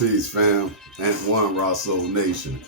Peace, fam. And one raw soul nation.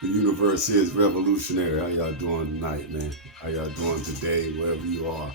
The universe is revolutionary. How y'all doing tonight, man? How y'all doing today, wherever you are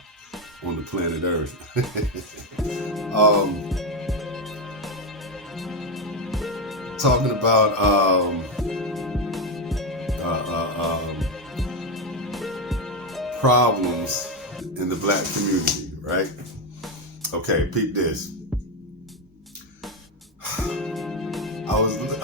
on the planet Earth? um, talking about problems in the black community, right? Okay, peep this.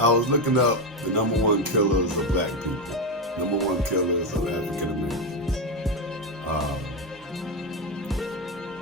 I was looking up the number one killers of black people, number one killers of African Americans,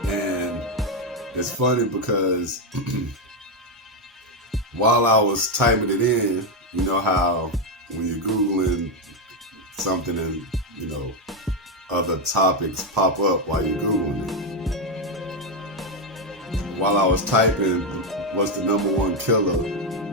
and it's funny because while I was typing it in, you know how when you're Googling something and other topics pop up while you're Googling it. While I was typing what's the number one killer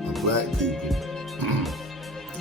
of black people, I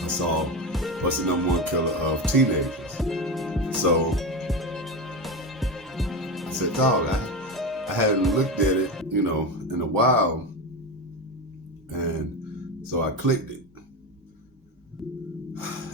saw what's the number one killer of teenagers. So I said, dog, I hadn't looked at it, in a while. And so I clicked it.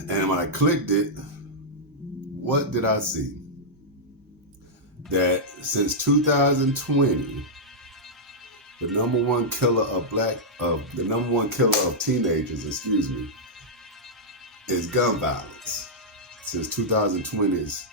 And when I clicked it, what did I see? That since 2020, the number one killer of teenagers, is gun violence. Since 2020, it's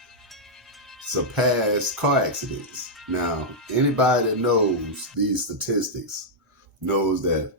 surpassed car accidents. Now, anybody that knows these statistics knows that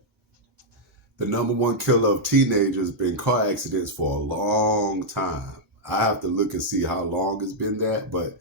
the number one killer of teenagers has been car accidents for a long time. I have to look and see how long it's been that, but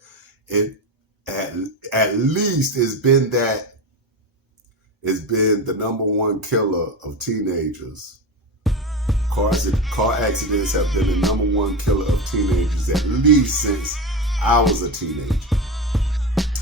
it at least it's been that. It's been the number one killer of teenagers. Car accidents have been the number one killer of teenagers at least since I was a teenager.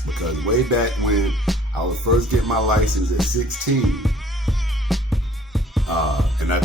Because way back when I was first getting my license at 16, and I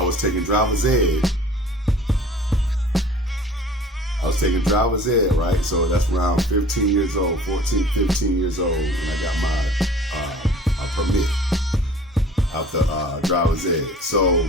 was taking driver's ed. Right? So that's around 15 years old, 14, 15 years old, when I got my permit out the driver's ed. So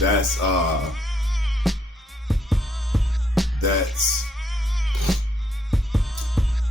that's I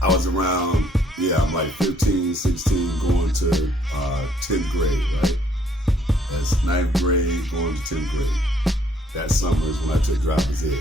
was around, I'm like 15, 16 going to 10th grade, right? That's 9th grade going to 10th grade. That summer is when I took driver's ed.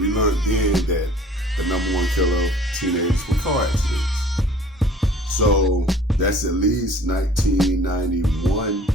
We learned then that the number one killer of teenagers were car accidents. So that's at least 1991.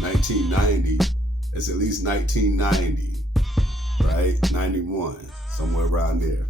1990. It's at least 1990, right? 91, somewhere around there.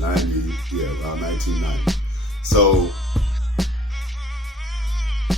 90, around 1990. So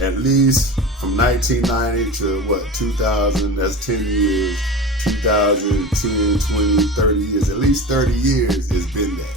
at least from 1990 to 2000, that's 10 years, 2010, 20, 30 years, at least 30 years it's been that.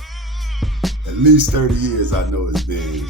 At least 30 years I know it's been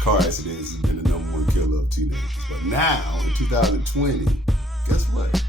car accidents has been the number one killer of teenagers. But now, in 2020, guess what?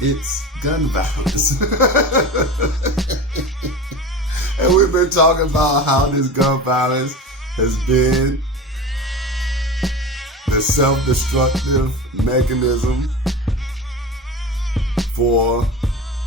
It's gun violence. And we've been talking about how this gun violence has been the self-destructive mechanism for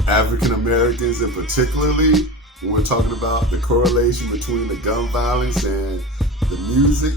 African Americans, and particularly when we're talking about the correlation between the gun violence and the music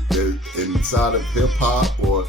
inside of hip hop or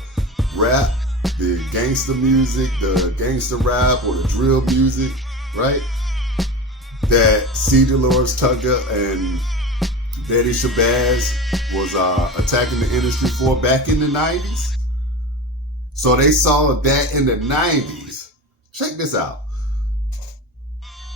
rap, the gangster music, the gangster rap or the drill music, right? That C. Dolores Tucker and Betty Shabazz was attacking the industry for back in the 90s. So they saw that in the 90s. Check this out.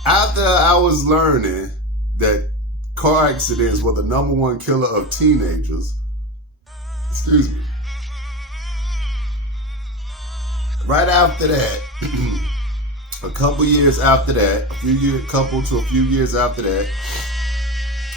After I was learning that car accidents were the number one killer of teenagers, right after that, a couple years after that, a few years after that,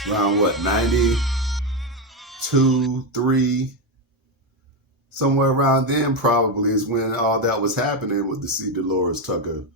around 92, 3, somewhere around then probably is when all that was happening with the C. Dolores Tucker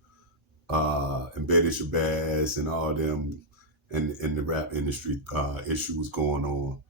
and Betty Shabazz and all them and the rap industry issues going on.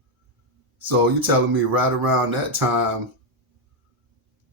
So you telling me right around that time,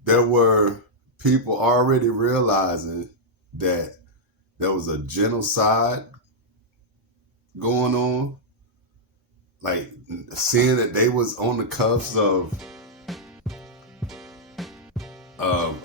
there were people already realizing that there was a genocide going on, like seeing that they was on the cuffs of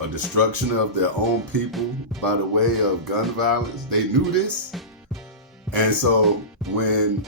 a destruction of their own people by the way of gun violence. They knew this. And so when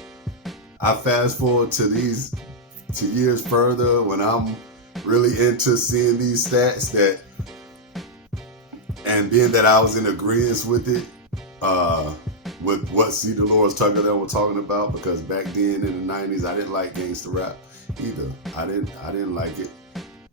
I fast forward to years further, when I'm really into seeing these stats and being that I was in agreement with it, with what C. Dolores Tucker that we're talking about, because back then in the 90s, I didn't like gangster rap either. I didn't like it.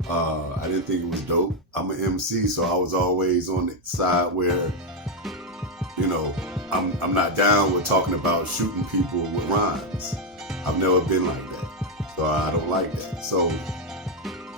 I didn't think it was dope. I'm an MC, so I was always on the side where, you know, I'm not down with talking about shooting people with rhymes. I've never been like that, so I don't like that. So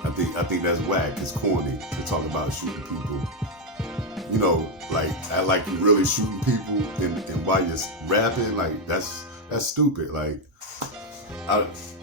I think that's whack. It's corny to talk about shooting people. You know, like act like you're really shooting people, and while you're rapping, like that's stupid. Like,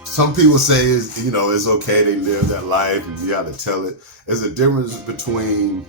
some people say it's okay, they live that life and you got to tell it. There's a difference between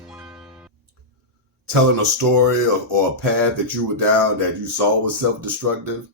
telling a story or a path that you were down that you saw was self-destructive,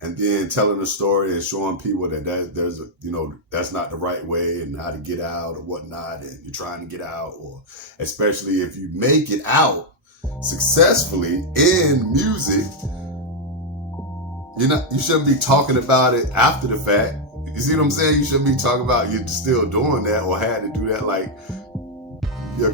and then telling a story and showing people that there's that's not the right way and how to get out or whatnot, and you're trying to get out, or especially if you make it out successfully in music, you shouldn't be talking about it after the fact. You see what I'm saying? You shouldn't be talking about you're still doing that or had to do that. Like your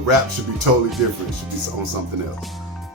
rap should be totally different. It should be on something else.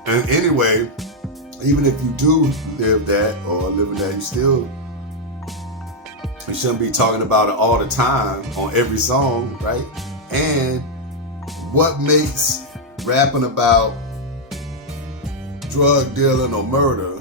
And anyway, even if you do live that or live in that, you shouldn't be talking about it all the time on every song, right? And what makes rapping about drug dealing or murder,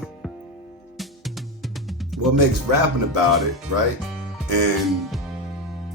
what makes rapping about it, right, and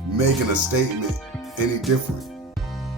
making a statement any different?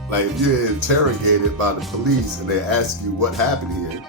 Like if you're interrogated by the police and they ask you what happened here,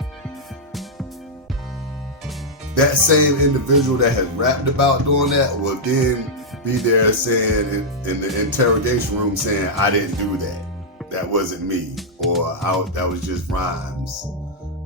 that same individual that has rapped about doing that will then be there saying in the interrogation room saying, I didn't do that. That wasn't me. Or that was just rhymes.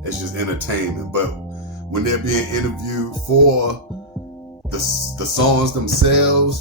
It's just entertainment. But when they're being interviewed for the songs themselves,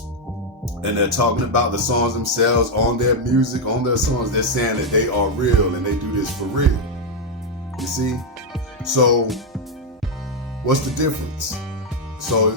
and they're talking about the songs themselves on their music, on their songs, they're saying that they are real and they do this for real. You see? So what's the difference? So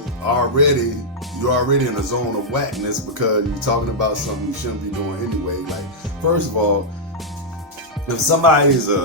you're already in a zone of whackness because you're talking about something you shouldn't be doing anyway. Like, first of all, if somebody lives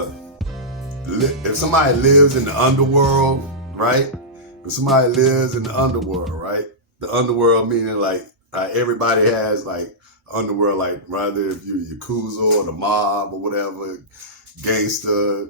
in the underworld, right? If somebody lives in the underworld, right? The underworld meaning like everybody has like underworld, like rather if you're Yakuza or the mob or whatever, gangster,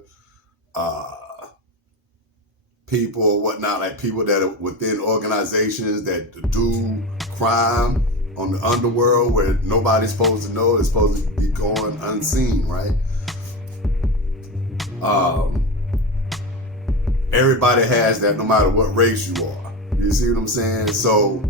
people or whatnot, like people that are within organizations that do crime on the underworld where nobody's supposed to know, it's supposed to be going unseen, right? Everybody has that no matter what race you are. You see what I'm saying? So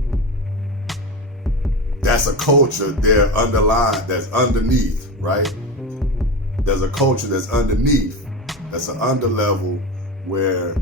that's a culture there underlying, that's underneath, right? There's a culture that's underneath, that's an underlevel where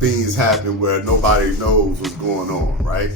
things happen where nobody knows what's going on, right?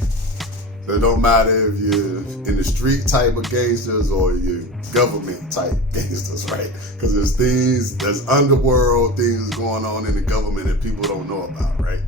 So it don't matter if you're in the street type of gangsters or you're government type gangsters, right? Because there's underworld things going on in the government that people don't know about, right?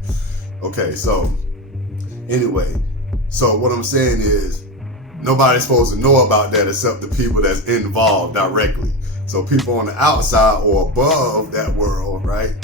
Okay, so anyway, so what I'm saying is nobody's supposed to know about that except the people that's involved directly. So people on the outside or above that world, right?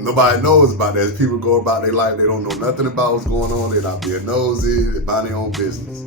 Nobody knows about that. As people go about their life, they don't know nothing about what's going on. They're not being nosy. They're mind their own business.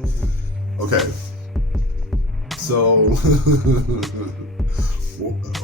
Okay. So,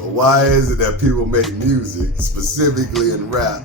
why is it that people make music, specifically in rap,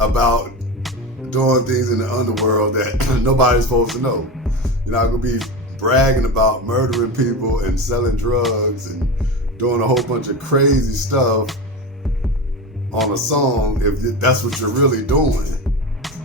about doing things in the underworld that nobody's supposed to know? You're not going to be bragging about murdering people and selling drugs and doing a whole bunch of crazy stuff on a song if that's what you're really doing.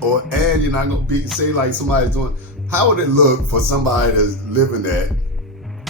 and you're not gonna say like somebody's doing. How would it look for somebody that's living that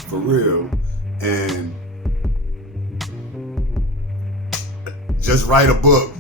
for real and just write a book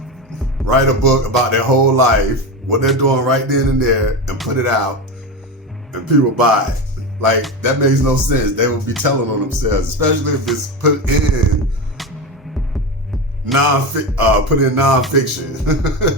about their whole life, what they're doing right then and there, and put it out, and people buy it? Like, that makes no sense. They would be telling on themselves, especially if it's put in nonfiction.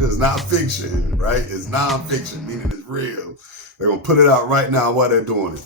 It's not fiction, right? It's nonfiction, meaning it's real. They're gonna put it out right now while they're doing it.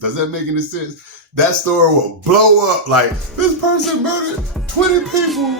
Does that make any sense? That story will blow up. Like, this person murdered 20 people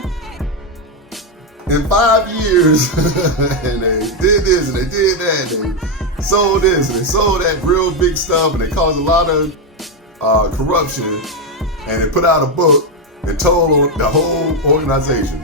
in 5 years, and they did this and they did that, and they sold this and they sold that real big stuff, and they caused a lot of corruption, and they put out a book and told on the whole organization.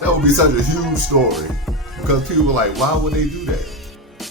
That would be such a huge story, because people were like, why would they do that?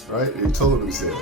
Right? They told themselves.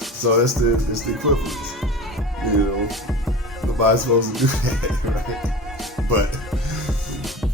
So it's the equivalence. You know, nobody's supposed to do that, right? But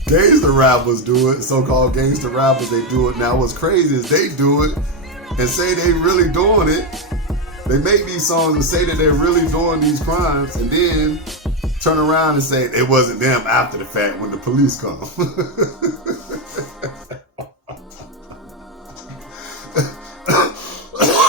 gangster rappers do it. So-called gangster rappers, they do it. Now what's crazy is they do it and say they really doing it. They make these songs and say that they're really doing these crimes, and then turn around and say it wasn't them after the fact when the police come.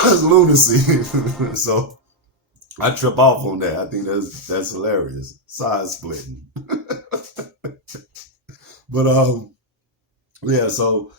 That's lunacy. So I trip off on that. I think that's hilarious. Side splitting. But yeah, so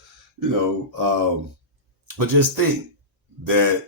but just think that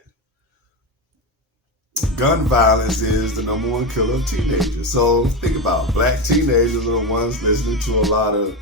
gun violence is the #1 killer of teenagers. So think about it. Black teenagers are the ones listening to a lot of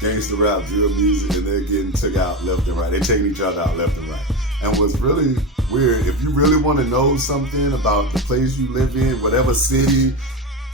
gangster rap, drill music, and they're getting took out left and right. They're taking each other out left and right. And what's really weird, if you really want to know something about the place you live in, whatever city,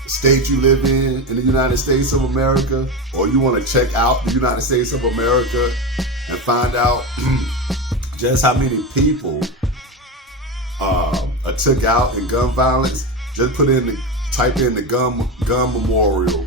state you live in the United States of America, or you want to check out the United States of America and find out just how many people are took out in gun violence, just type in the gun memorial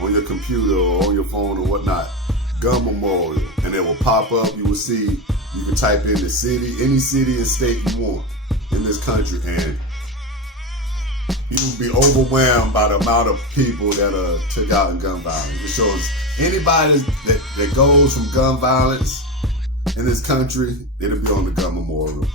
on your computer or on your phone or whatnot, gun memorial, and it will pop up. You will see, you can type in the city, any city and state you want in this country, and you will be overwhelmed by the amount of people that are took out in gun violence. It shows anybody that goes from gun violence in this country, it'll be on the gun memorial.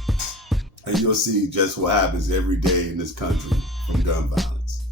And you'll see just what happens every day in this country from gun violence.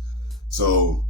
So,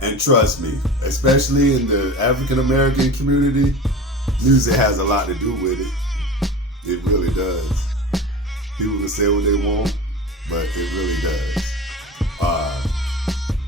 and trust me, especially in the African American community, music has a lot to do with it. It really does. People can say what they want, but it really does.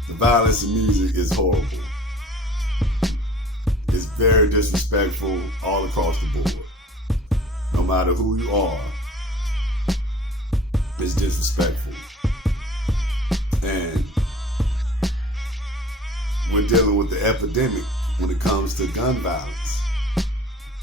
The violence in music is horrible. It's very disrespectful all across the board. No matter who you are, it's disrespectful. And we're dealing with the epidemic when it comes to gun violence.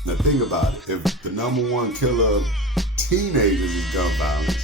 Now think about it. If the #1 killer of teenagers is gun violence,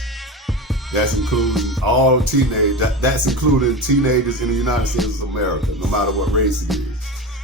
that's including all that's including teenagers in the United States of America, no matter what race it is.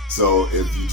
So if you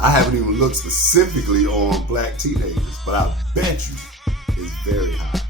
I haven't even looked specifically on black teenagers, but I bet you it's very high.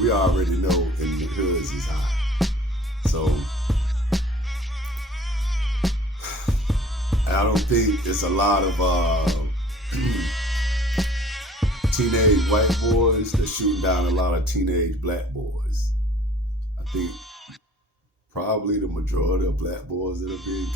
We already know in the hoods it's high. So I don't think it's a lot of teenage white boys that's shooting down a lot of teenage black boys. I think probably the majority of black boys that are being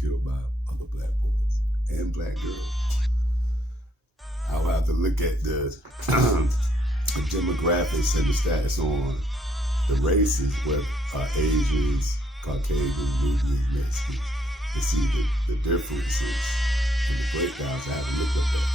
killed by other black boys and black girls. I'll have to look at the demographics and the stats on the races, whether Asians, Caucasians, Nubians, Mexicans, to see the differences and the breakdowns. I haven't looked up that yet.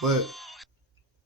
But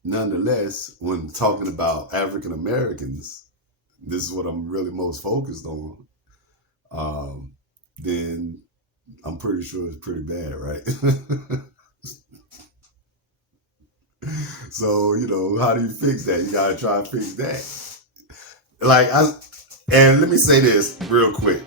nonetheless, when talking about African Americans, this is what I'm really most focused on, then I'm pretty sure it's pretty bad, right? So, how do you fix that? You gotta try to fix that. And let me say this real quick,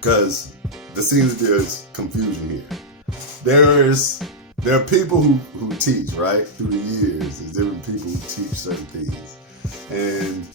because there seems to be a confusion here. There are people who teach, right? Through the years, there's different people who teach certain things. And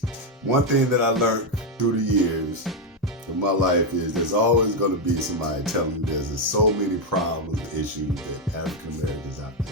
one thing that I learned through the years of my life is there's always going to be somebody telling you there's so many problems and issues that African Americans have to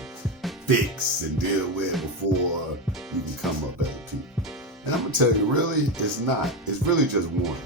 fix and deal with before you can come up as a people. And I'm going to tell you, really, it's not. It's really just one.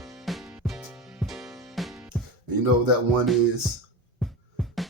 And you know what that one is?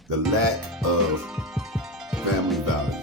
The lack of family value.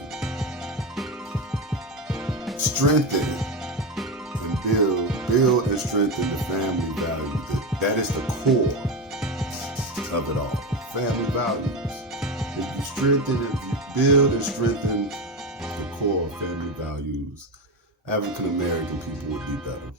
Strengthen and build and strengthen the family value. That is the core of it all. Family values. If you strengthen, if you build and strengthen the core of family values, African American people would be better.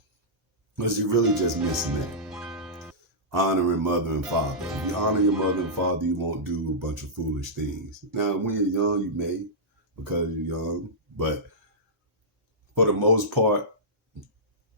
Because you're really just missing that. Honoring mother and father. If you honor your mother and father, you won't do a bunch of foolish things. Now, when you're young, you may, because you're young. But for the most part,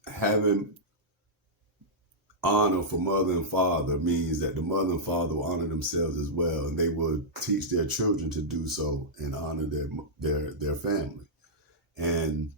having honor for mother and father means that the mother and father will honor themselves as well, and they will teach their children to do so and honor their family. And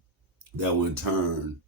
that will in turn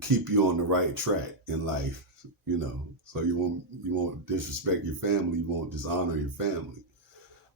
keep you on the right track in life. You know, so you won't disrespect your family, you won't dishonor your family.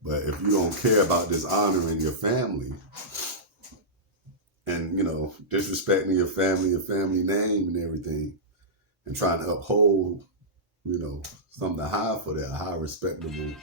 But if you don't care about dishonoring your family and, you know, disrespecting your family name and everything, and trying to uphold, you know, something high for that, a high respectable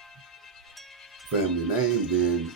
family name, then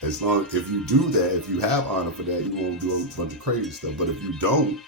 if you do that, if you have honor for that, you won't do a bunch of crazy stuff. But if you don't,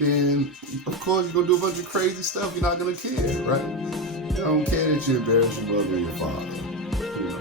then of course you're gonna do a bunch of crazy stuff. You're not gonna care, right? You don't care that you embarrass your mother and your father. You know?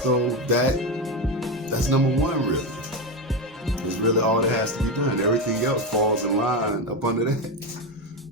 So that's number one, really. It's really all that has to be done. Everything else falls in line up under that.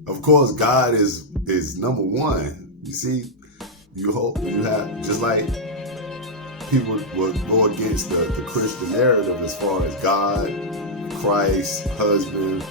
Of course, God is number one. You see, you have, just like people would go against the Christian narrative as far as God, Christ, husband,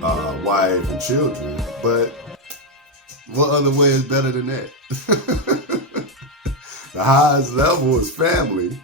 wife, and children. But what other way is better than that? The highest level is family,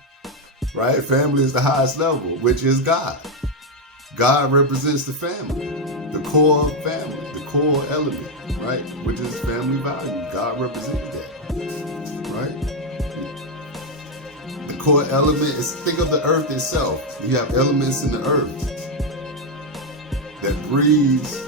right? Family is the highest level, which is God. God represents the family, the core of family, the core element, right? Which is family value. God represents that, right? The core element is, think of the earth itself. You have elements in the earth that breathes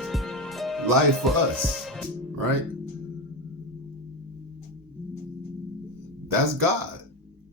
life for us, right? That's God.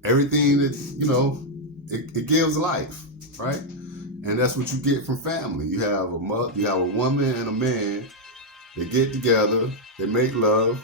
Everything that, you know, it gives life, right? And that's what you get from family. You have a woman and a man. They get together, they make love,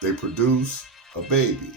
they produce a baby.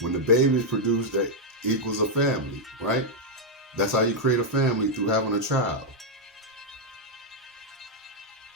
When the baby is produced, that equals a family, right? That's how you create a family, through having a child.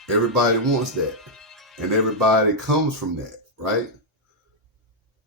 Everybody wants that. And everybody comes from that, right?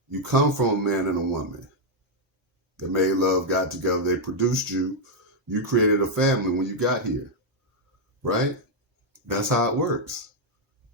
You come from a man and a woman. They made love, got together, they produced you. You created a family when you got here, right? That's how it works.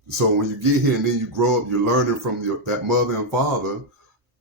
So when you get here and then you grow up, you're learning from that mother and father,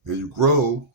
and you grow,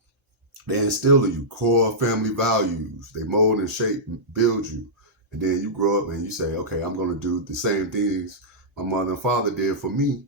they instill in you core family values. They mold and shape and build you. And then you grow up and you say, okay, I'm going to do the same things my mother and father did for me,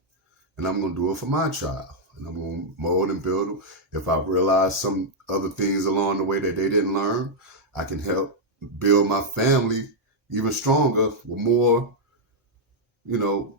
and I'm going to do it for my child. And I'm going to mold and build them. If I realize some other things along the way that they didn't learn, I can help build my family even stronger with more, you know,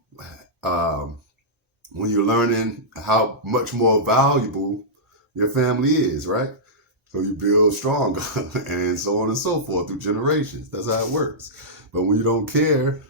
when you're learning how much more valuable your family is, right? So you build stronger and so on and so forth through generations. That's how it works. But when you don't care,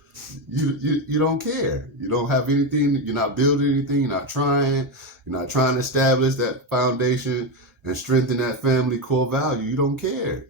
you don't care. You don't have anything. You're not building anything. You're not trying. You're not trying to establish that foundation and strengthen that family core value. You don't care.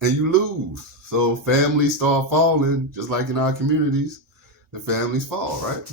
And you lose. So families start falling, just like in our communities, the families fall, right?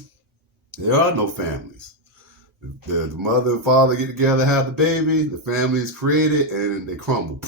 There are no families. The mother and father get together, have the baby, the family is created, and they crumble.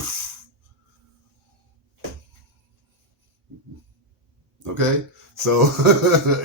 Okay? So,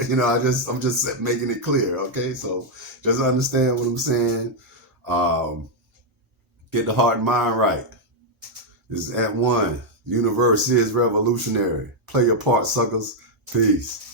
you know, I'm just making it clear, okay? So Just understand what I'm saying. Get the heart and mind right. This is at one. The universe is revolutionary. Play your part, suckers. Peace.